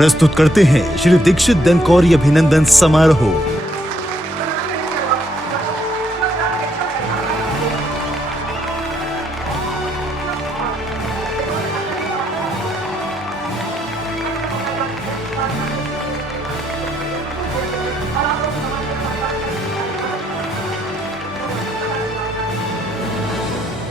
प्रस्तुत करते हैं श्री दीक्षित दनकौरी अभिनंदन समारोह।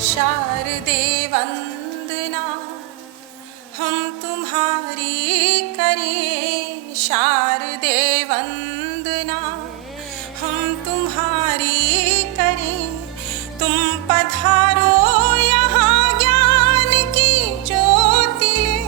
शारदे वंदना हम तुम्हारी करें, शारदे वंदना हम तुम्हारी करें। तुम पधारो यहाँ ज्ञान की ज्योति ले,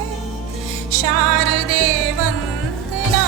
शारदे वंदना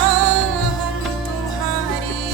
हम तुम्हारी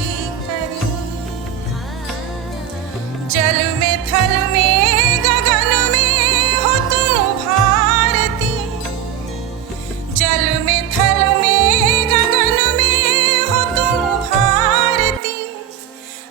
करें। जल में थल में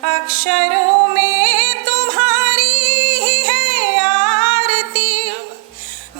अक्षरों में तुम्हारी ही है आरती।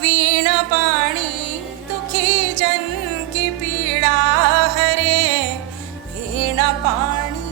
वीणा पाणी दुखी जन की पीड़ा हरे, वीणा पाणी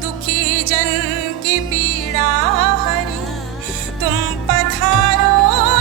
दुखी जन की पीड़ा हरे। तुम पधारो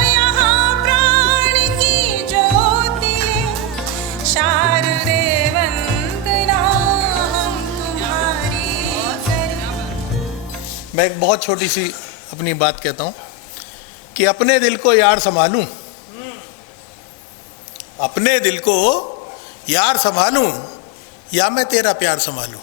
यहाँ प्राण की ज्योति, शारदे वंदना हम तुम्हारी करें। मैं एक बहुत छोटी सी अपनी बात कहता हूँ कि अपने दिल को यार संभालूं, अपने दिल को यार संभालूं या मैं तेरा प्यार संभालूं।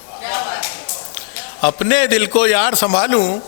अपने दिल को यार संभालूं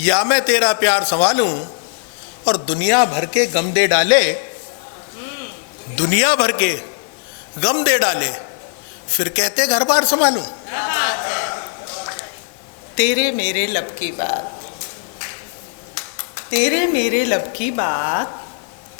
या मैं तेरा प्यार संभालूं। और दुनिया भर के गम दे डाले, दुनिया भर के गम दे डाले, फिर कहते घर बार संभालूं। तेरे मेरे लब की बात, तेरे मेरे लब की बात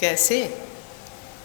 कैसे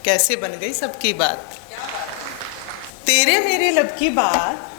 कैसे बन गई सबकी बात। तेरे मेरे लब की बात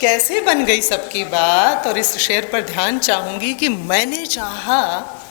कैसे बन गई सबकी बात। और इस शेर पर ध्यान चाहूंगी कि मैंने चाहा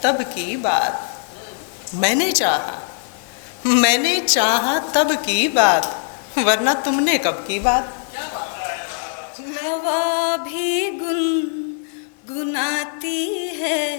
तब की बात, मैंने चाहा तब की बात, वरना तुमने कब की बात। हवा भी गुनाती है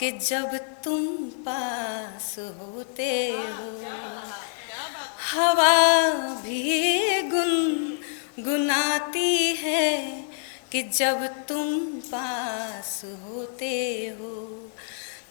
कि जब तुम पास होते हो। हवा भी गुनाती है कि जब तुम पास होते हो।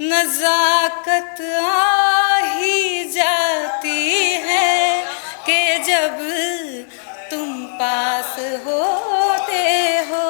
नज़ाकत आ ही जाती है कि जब तुम पास होते हो।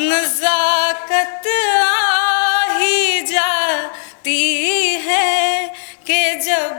नज़ाकत आ ही जाती है कि जब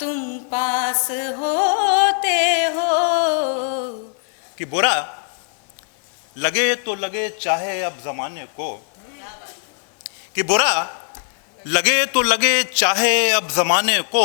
तुम पास होते हो। कि बुरा लगे तो लगे चाहे अब जमाने को, कि बुरा लगे तो लगे चाहे अब जमाने को,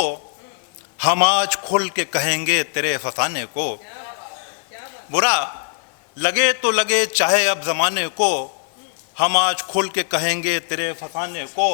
हम आज खुल के कहेंगे तेरे फसाने को। बुरा लगे तो लगे चाहे अब जमाने को, हम आज खुल के कहेंगे तेरे फसाने को।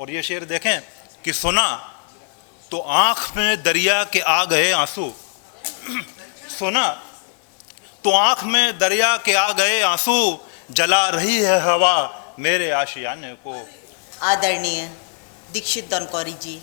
और ये शेर देखें कि सुना तो आंख में दरिया के आ गए आंसू, सुना तो आंख में दरिया के आ गए आंसू, जला रही है हवा मेरे आशियाने को। आदरणीय दीक्षित दनकौरी जी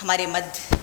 हमारे मध्य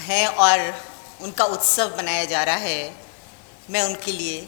हैं और उनका उत्सव मनाया जा रहा है। मैं उनके लिए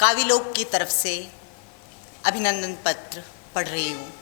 काव्यलोक की तरफ से अभिनंदन पत्र पढ़ रही हूँ।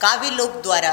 काव्यलोक द्वारा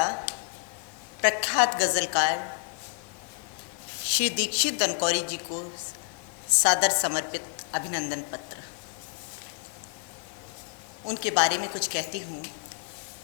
प्रख्यात गज़लकार श्री दीक्षित दनकौरी जी को सादर समर्पित अभिनंदन पत्र। उनके बारे में कुछ कहती हूँ।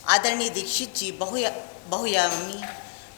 आदरणीय दीक्षित जी बहुआयामी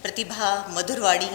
प्रतिभा, मधुरवाणी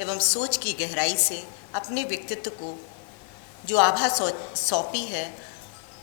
एवं सोच की गहराई से अपने व्यक्तित्व को जो आभा सौंपी है,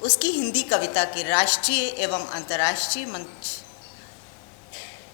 उसकी हिंदी कविता के राष्ट्रीय एवं अंतर्राष्ट्रीय मंच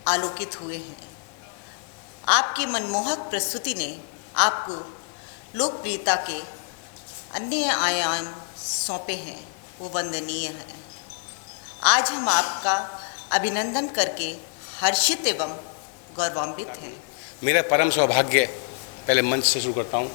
आलोकित हुए हैं। आपकी मनमोहक प्रस्तुति ने आपको लोकप्रियता के अन्य आयाम सौंपे हैं, वो वंदनीय है। आज हम आपका अभिनंदन करके हर्षित एवं गौरवान्वित हैं। मेरा परम सौभाग्य, पहले मंच से शुरू करता हूँ,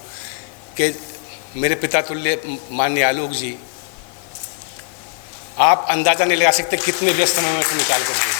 कि मेरे पिता तुल्य माननीय आलोक जी, आप अंदाज़ा नहीं लगा सकते कितने व्यस्त समय में से निकाल कर के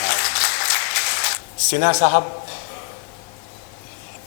सिन्हा साहब,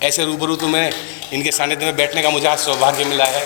ऐसे रूबरू तो मैं इनके सानिध्य में बैठने का मुझे आज सौभाग्य मिला है।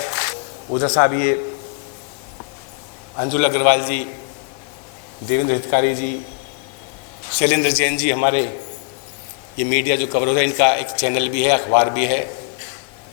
उधर साहब ये अंजुल अग्रवाल जी, देवेंद्र हितकारी जी, शैलेंद्र जैन जी, हमारे ये मीडिया जो कवर होता है, इनका एक चैनल भी है, अखबार भी है,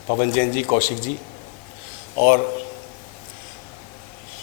पवन जैन जी, कौशिक जी। और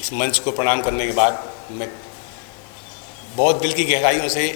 इस मंच को प्रणाम करने के बाद मैं बहुत दिल की गहराइयों से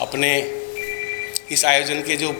अपने इस आयोजन के जो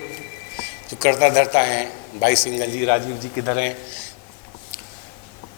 कर्ता धर्ता हैं, भाई सिंघल जी, राजीव जी किधर हैं?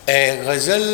ए गज़ल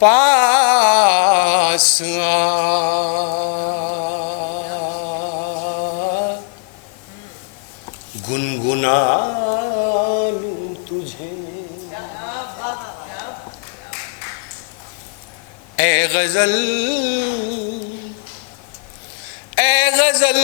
पास गुनगुना लूं तुझे, ए गज़ल, ए गज़ल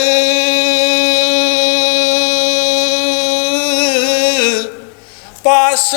पास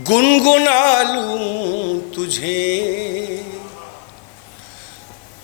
गुनगुना लूं तुझे,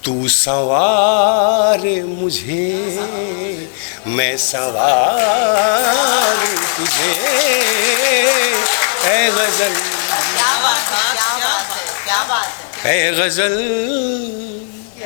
तू सवार मुझे, मैं सवार तुझे, ए गज़ल, ए गज़ल।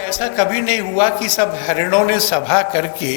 ऐसा कभी नहीं हुआ कि सब हरिणों ने सभा करके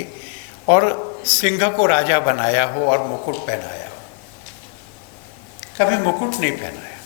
और सिंह को राजा बनाया हो और मुकुट पहनाया हो। कभी मुकुट नहीं पहनाया।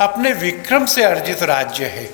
अपने विक्रम से अर्जित राज्य है,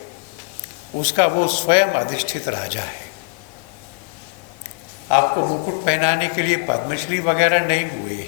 उसका वो स्वयं अधिष्ठित राजा है। आपको मुकुट पहनाने के लिए पद्मश्री वगैरह नहीं हुए।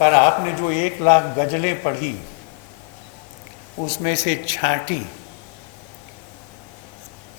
पर आपने जो 1 लाख गज़लें पढ़ी, उसमें से छांटी,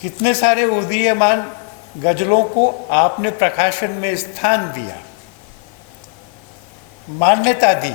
कितने सारे उदीयमान गज़लों को आपने प्रकाशन में स्थान दिया, मान्यता दी,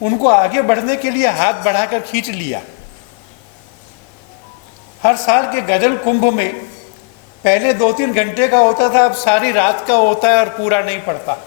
उनको आगे बढ़ने के लिए हाथ बढ़ाकर खींच लिया। हर साल के गज़ल कुंभ में पहले 2-3 घंटे का होता था, अब सारी रात का होता है और पूरा नहीं पड़ता।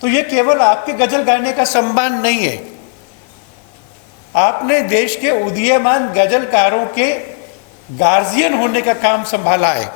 तो ये केवल आपके गज़ल गाने का सम्मान नहीं है, आपने देश के उदीयमान गज़लकारों के गार्जियन होने का काम संभाला है।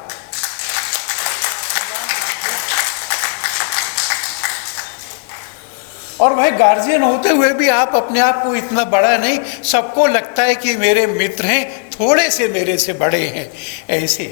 और वह गार्जियन होते हुए भी आप अपने आप को इतना बड़ा नहीं, सबको लगता है कि मेरे मित्र हैं, थोड़े से मेरे से बड़े हैं, ऐसे।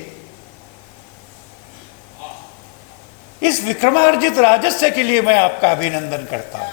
इस विक्रमार्जित राजस्य के लिए मैं आपका अभिनंदन करता हूं।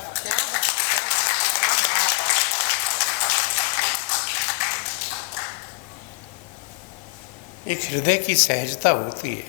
एक हृदय की सहजता होती है,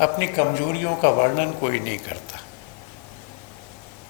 अपनी कमजोरियों का वर्णन कोई नहीं करता,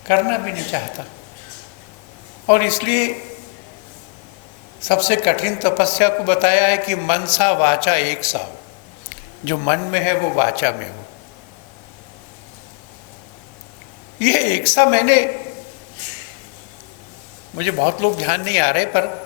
करना भी नहीं चाहता। और इसलिए सबसे कठिन तपस्या को बताया है कि मनसा वाचा एक सा हो, जो मन में है वो वाचा में हो। ये एक सा मुझे बहुत लोग ध्यान नहीं आ रहे, पर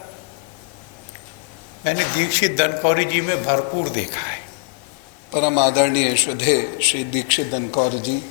मैंने दीक्षित धनकौरी जी में भरपूर देखा है। परम आदरणीय श्रद्धेय श्री दीक्षित धनकौर जी,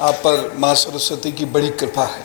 आप पर माँ सरस्वती की बड़ी कृपा है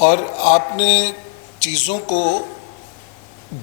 और आपने चीज़ों को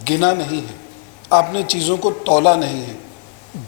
गिना नहीं है, आपने चीज़ों को तौला नहीं है,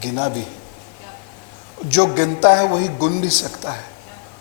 गिना भी है। जो गिनता है वही गुन भी सकता है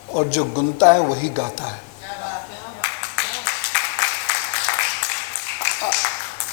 और जो गुनता है वही गाता है।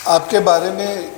आपके बारे में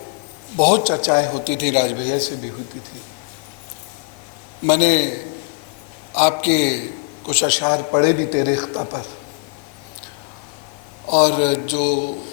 बहुत चर्चाएं होती थी, राज भैया से भी होती थी। मैंने आपके कुछ अशार पढ़े भी तेरे ख़िता पर, और जो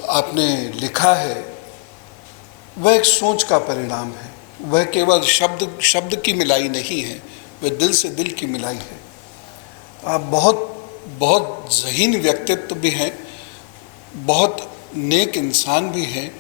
आपने लिखा है वह एक सोच का परिणाम है, वह केवल शब्द की मिलाई नहीं है, वह दिल से दिल की मिलाई है। आप बहुत बहुत ज़हीन व्यक्तित्व भी हैं, बहुत नेक इंसान भी हैं,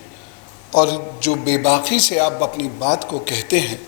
और जो बेबाकी से आप अपनी बात को कहते हैं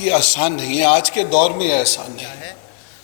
ये आसान नहीं है, आज के दौर में ये आसान नहीं है।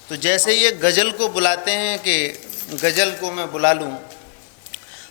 तो जैसे ये गज़ल को बुलाते हैं कि गज़ल को मैं बुला लूं,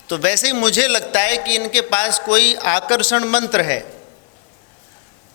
तो वैसे ही मुझे लगता है कि इनके पास कोई आकर्षण मंत्र है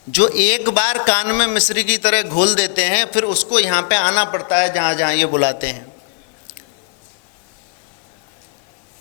जो एक बार कान में मिश्री की तरह घोल देते हैं, फिर उसको यहाँ पे आना पड़ता है जहाँ जहाँ ये बुलाते हैं।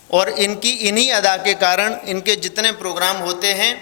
और इनकी इन्हीं अदा के कारण इनके जितने प्रोग्राम होते हैं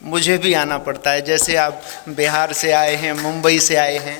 मुझे भी आना पड़ता है। जैसे आप बिहार से आए हैं, मुंबई से आए हैं,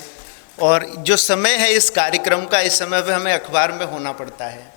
और जो समय है इस कार्यक्रम का, इस समय पे हमें अखबार में होना पड़ता है।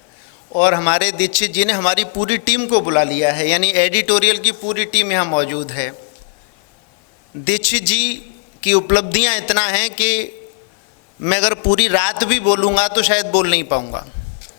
और हमारे दीक्षित जी ने हमारी पूरी टीम को बुला लिया है, यानी एडिटोरियल की पूरी टीम यहाँ मौजूद है। दीक्षित जी की उपलब्धियाँ इतना हैं कि मैं अगर पूरी रात भी बोलूँगा तो शायद बोल नहीं पाऊँगा।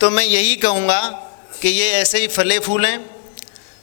तो मैं यही कहूँगा कि ये ऐसे ही फले फूलें,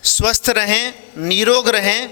स्वस्थ रहें, निरोग रहें,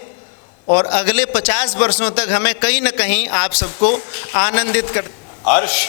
और अगले 50 वर्षों तक हमें कहीं न कहीं आप सबको आनंदित कर। अर्श,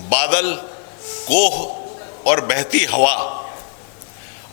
बादल, कोह और बहती हवा।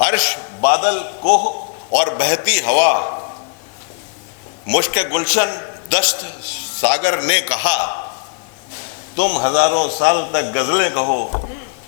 अर्श, बादल, कोह और बहती हवा। मुश्क गुलशन दश्त सागर ने कहा, तुम हजारों साल तक गजलें कहो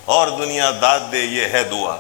और दुनिया दाद दे, ये है दुआ।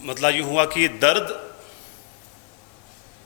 मतलब यूँ हुआ कि दर्द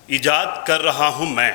इजाद कर रहा हूं मैं,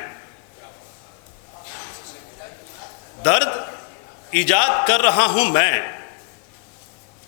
दर्द इजाद कर रहा हूं मैं,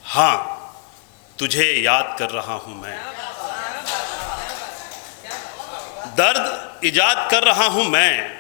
हाँ तुझे याद कर रहा हूं मैं। दर्द इजाद कर रहा हूं मैं,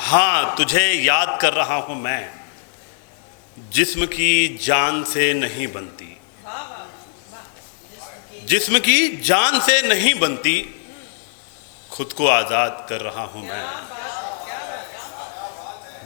हाँ तुझे याद कर रहा हूं मैं। जिस्म की जान से नहीं बनती, जिस्म की जान से नहीं बनती, खुद को आज़ाद कर रहा हूं मैं।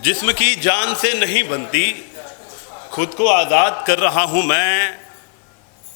जिस्म की जान से नहीं बनती, खुद को आज़ाद कर रहा हूं मैं।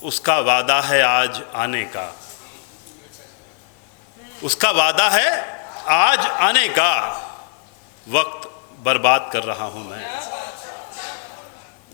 उसका वादा है आज आने का, उसका वादा है आज आने का, वक्त बर्बाद कर रहा हूं मैं।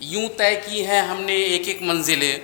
यूं तय की है हमने एक एक मंजिलें,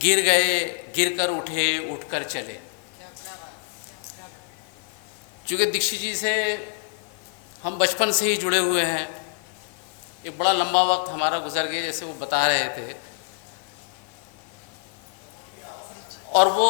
गिर गए, गिर कर उठे, उठकर चले। चूँकि दीक्षित जी से हम बचपन से ही जुड़े हुए हैं, एक बड़ा लंबा वक्त हमारा गुजर गया, जैसे वो बता रहे थे। और वो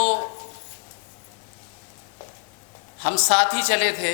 हम साथ ही चले थे,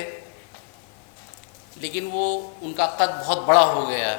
लेकिन वो उनका कद बहुत बड़ा हो गया।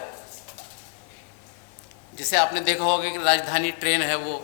जैसे आपने देखा होगा कि राजधानी ट्रेन है वो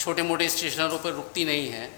छोटे मोटे स्टेशनों पर रुकती नहीं है।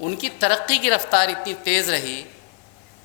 उनकी तरक्की की रफ्तार इतनी तेज़ रही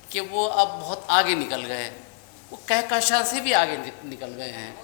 कि वो अब बहुत आगे निकल गए, वो कहकशां से भी आगे निकल गए हैं।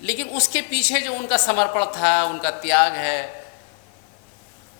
लेकिन उसके पीछे जो उनका समर्पण था, उनका त्याग है,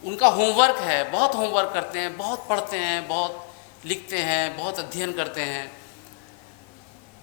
उनका होमवर्क है, बहुत होमवर्क करते हैं, बहुत पढ़ते हैं, बहुत लिखते हैं, बहुत अध्ययन करते हैं,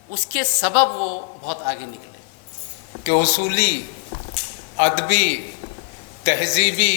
उसके सबब वो बहुत आगे निकले। कि उसूली, अदबी, तहजीबी,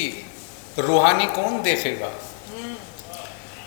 रूहानी कौन देखेगा?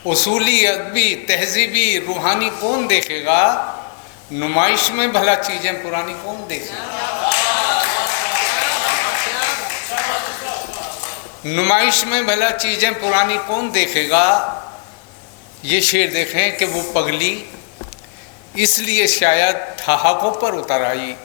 उसूली, अदबी, तहजीबी, रूहानी कौन देखेगा? नुमाइश में भला चीज़ें पुरानी कौन देखेगा? नुमाइश में भला चीज़ें पुरानी कौन देखेगा? ये शेर देखें कि वो पगली इसलिए शायद ठहाकों पर उतर आई,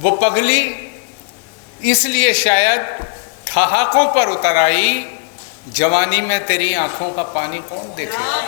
वो पगली इसलिए शायद ठहाकों पर उतर आई, जवानी में तेरी आंखों का पानी कौन देखेगा?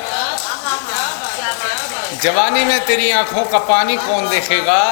जवानी में तेरी आंखों का पानी कौन देखेगा?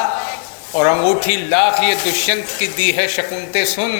और अंगूठी लाख ये दुष्यंत की दी है शकुंते सुन,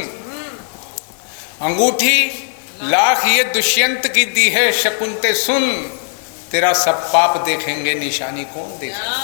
अंगूठी लाख ये दुष्यंत की दी है शकुंते सुन, तेरा सब पाप देखेंगे निशानी कौन देखेगा?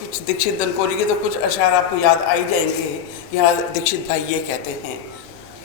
कुछ दीक्षित दनकोरी के तो कुछ अशार आपको याद आ ही जाएंगे। यहाँ दीक्षित भाई ये कहते हैं,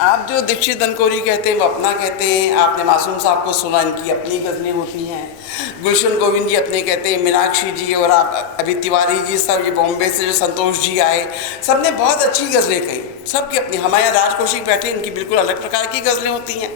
आप जो दीक्षित दनकोरी कहते हैं वो अपना कहते हैं। आपने मासूम साहब को सुना, इनकी अपनी गज़लें होती हैं। गुलशन गोविंद जी अपने कहते हैं, मीनाक्षी जी और आप अभी तिवारी जी, सब ये बॉम्बे से जो संतोष जी आए, सब ने बहुत अच्छी गज़लें कही, सबकी अपनी। हमारे यहाँ राज कौशिक बैठे, इनकी बिल्कुल अलग प्रकार की गज़लें होती हैं।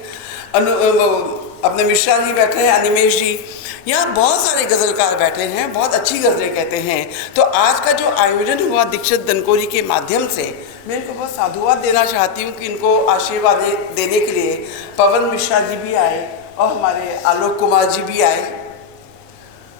अपने मिश्रा जी बैठे हैं, अनिमेश जी, यहाँ बहुत सारे गज़लकार बैठे हैं, बहुत अच्छी गज़लें कहते हैं। तो आज का जो आयोजन हुआ दीक्षित दनकोरी के माध्यम से, मैं इनको बहुत साधुवाद देना चाहती हूँ कि इनको आशीर्वाद देने के लिए पवन मिश्रा जी भी आए और हमारे आलोक कुमार जी भी आए,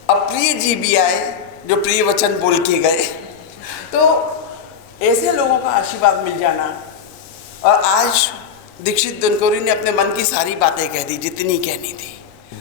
अप्रिय जी भी आए जो प्रिय वचन बोल के गए। तो ऐसे लोगों का आशीर्वाद मिल जाना, और आज दीक्षित दनकोरी ने अपने मन की सारी बातें कह दी जितनी कहनी थी।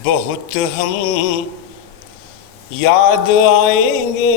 बहुत हम याद आएंगे,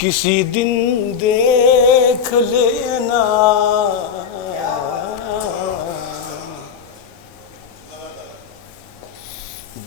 किसी दिन देख लेना,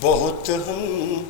बहुत हम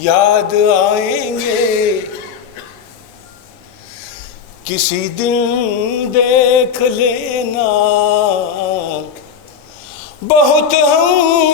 याद आएंगे, किसी दिन देख लेना, बहुत हम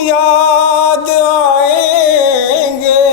याद आएंगे,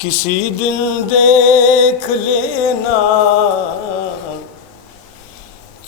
किसी दिन देख लेना,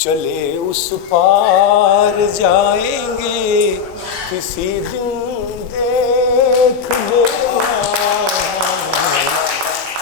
चले उस पार जाएंगे, किसी दिन देख लेना।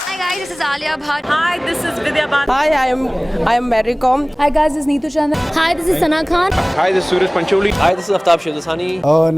Hi guys, this is Alia Bhatt. Hi, this is Vidya Bhatt. Hi, I am Mary Com. Hi guys, this is Neetu Chandra. Hi, this is Sana Khan. Hi, this is Suraj Pancholi. Hi, this is Aftab Shivdasani.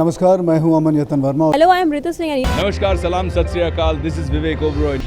नमस्कार, मैं हूं अमन यतन Verma. Hello, I am Ritu Singh. नमस्कार, सलाम, सत श्री अकाल. This is Vivek Oberoi.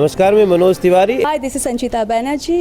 नमस्कार, मैं Manoj Tiwari. Hi, this is Sanchita Banerjee.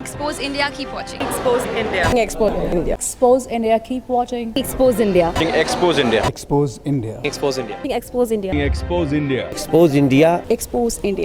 Expose India, keep watching. Expose India. Expose India. Expose India, keep watching. Expose India. Expose India. Expose India. Expose India. Expose India. Expose India. Expose India. Expose India.